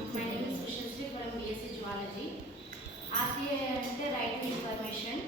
My name is Vishalshree from BSc Zoology. RTI అంటే right to information.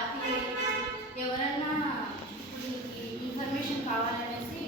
RTI ఎవరైనా information కావాలనేసి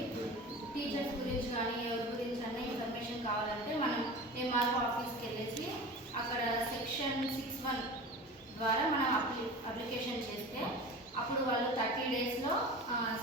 teachers గురించి కానీ ఎవరి గురించి అన్న ఇన్ఫర్మేషన్ కావాలంటే మనం ఎంఆర్ఓ ఆఫీస్కి వెళ్ళేసి అక్కడ సెక్షన్ 6(1) ద్వారా మనం అప్లికేషన్ చేస్తే అప్పుడు వాళ్ళు 30 డేస్లో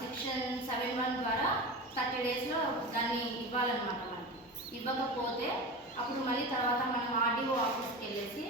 సెక్షన్ 7(1) ద్వారా 30 డేస్లో దాన్ని ఇవ్వాలన్నమాట. మనకి ఇవ్వకపోతే అప్పుడు మళ్ళీ తర్వాత మనం ఆర్డీఓ ఆఫీస్కి వెళ్ళేసి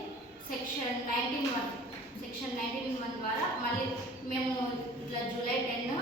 సెక్షన్ 19(1) ద్వారా మళ్ళీ మేము ఇట్లా జూలై 10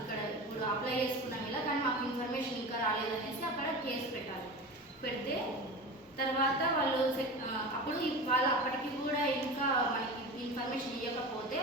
ఇక్కడ ఇప్పుడు అప్లై చేసుకున్నాం ఇలా, కానీ మాకు ఇన్ఫర్మేషన్ ఇంకా రాలేదనేసి అక్కడ కేసు పెడితే తర్వాత వాళ్ళు అప్పుడు వాళ్ళు అప్పటికి కూడా ఇంకా మనకి ఇన్ఫర్మేషన్ ఇవ్వకపోతే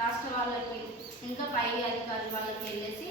రాష్ట్ర వాళ్ళకి ఇంకా పై అధికారులు వాళ్ళకి వెళ్ళేసి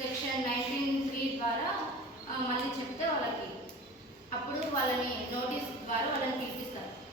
సెక్షన్ 19(3) ద్వారా మళ్ళీ చెప్తే వాళ్ళకి అప్పుడు వాళ్ళని నోటీస్ ద్వారా వాళ్ళని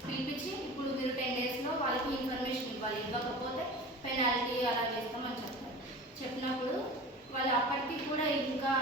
పిలిపించి ఇప్పుడు మీరు 10 డేస్లో వాళ్ళకి ఇన్ఫర్మేషన్ ఇవ్వకపోతే పెనాల్టీ అలా వేస్తామని చెప్పినప్పుడు వాళ్ళు అప్పటికి కూడా ఇంకా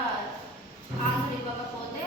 ఆన్సర్ ఇవ్వకపోతే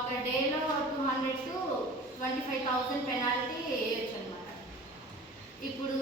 ఒక డేలో 200 to 25,000 పెనాల్టీ వేయచ్చు అనమాట. ఇప్పుడు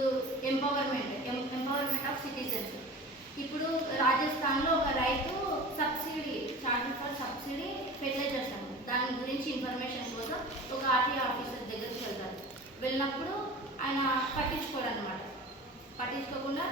ఎంపవర్మెంట్ ఆఫ్ సిటిజన్స్. ఇప్పుడు రాజస్థాన్లో ఒక రైతు subsidy charter for subsidy fertilisers అన్నమాట, దాని గురించి ఇన్ఫర్మేషన్ కోసం ఒక ఆర్టీఐ ఆఫీసర్ దగ్గరికి వెళ్ళినప్పుడు ఆయన పట్టించుకోకుండా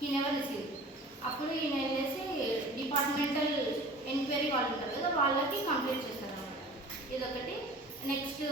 హీ నెవర్ రిసీవ్. అప్పుడు ఈయన వెళ్ళేసి డిపార్ట్మెంటల్ ఎంక్వైరీ వాళ్ళు ఉంటారు కదా, వాళ్ళకి కంప్లైంట్ చేస్తారు అన్నమాట. ఇదొకటి. Next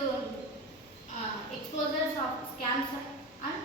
exposures of scams and